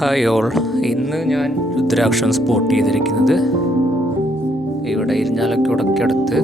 Hi all, ഇന്ന് ഞാൻ രുദ്രാക്ഷം spot ചെയ്തിരിക്കുന്നത് ഇവിടെ ഇരിഞ്ഞാലക്കുടക്കടുത്ത്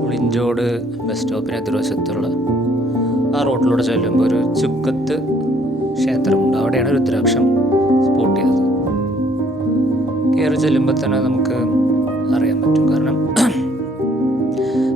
പുളിഞ്ചോട് ബസ് സ്റ്റോപ്പിന് എതിർവശത്തുള്ള ആ റോഡിലൂടെ ചെല്ലുമ്പോൾ ഒരു ചുക്കത്ത് ക്ഷേത്രമുണ്ട്. അവിടെയാണ് രുദ്രാക്ഷം സ്പോട്ട് ചെയ്തത്. കയറി ചെല്ലുമ്പോൾ തന്നെ നമുക്ക് അറിയാൻ പറ്റും. കാരണം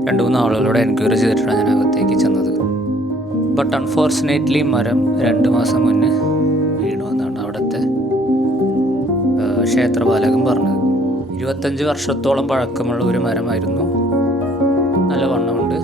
2-3 ആളുകളോട് എൻക്വയറി ചെയ്തിട്ടാണ് ഞാൻ അകത്തേക്ക് ചെന്നത്. ബട്ട് അൺഫോർച്ചുനേറ്റ്ലി മരം 2 മാസം മുന്നേ വീണുവെന്നാണ് അവിടുത്തെ ക്ഷേത്രപാലകൻ പറഞ്ഞത്. 25 വർഷത്തോളം പഴക്കമുള്ള ഒരു മരമായിരുന്നു. നല്ല വണ്ണമുണ്ട്,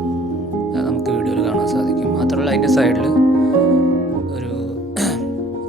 നമുക്ക് വീഡിയോയിൽ കാണാൻ സാധിക്കും. മാത്രമല്ല അതിൻ്റെ സൈഡിൽ ഒരു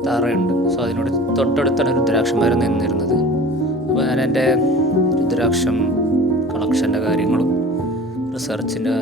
തറയുണ്ട്. സോ അതിനോട് തൊട്ടടുത്താണ് രുദ്രാക്ഷം മരം നിന്നിരുന്നത്. അപ്പോൾ ഞാൻ എൻ്റെ രുദ്രാക്ഷം കളക്ഷൻ്റെ കാര്യങ്ങളും റിസർച്ചിൻ്റെ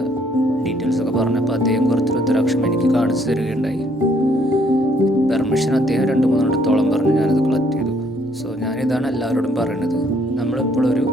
ഡീറ്റെയിൽസൊക്കെ പറഞ്ഞപ്പോൾ അദ്ദേഹം കുറച്ച് രുദ്രാക്ഷം എനിക്ക് കാണിച്ചു തരികയുണ്ടായി. പെർമിഷൻ അദ്ദേഹം 2-3 പറഞ്ഞ് ഞാനത് കളക്ട് ചെയ്തു. സോ ഞാനിതാണ് എല്ലാവരോടും പറയുന്നത്, നമ്മളിപ്പോൾ ഒരു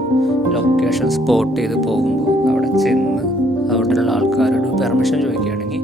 ലൊക്കേഷൻ സ്പോട്ട് ചെയ്ത് പോകുമ്പോൾ അവിടെ ചെന്ന് അവിടെയുള്ള ആൾക്കാരോട് പെർമിഷൻ ചോദിക്കുകയാണെങ്കിൽ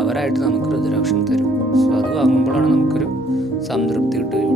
അവരായിട്ട് നമുക്ക് രുദ്രാക്ഷം തരും. സോ അത് വാങ്ങുമ്പോഴാണ് നമുക്കൊരു സംതൃപ്തി കിട്ടുകയും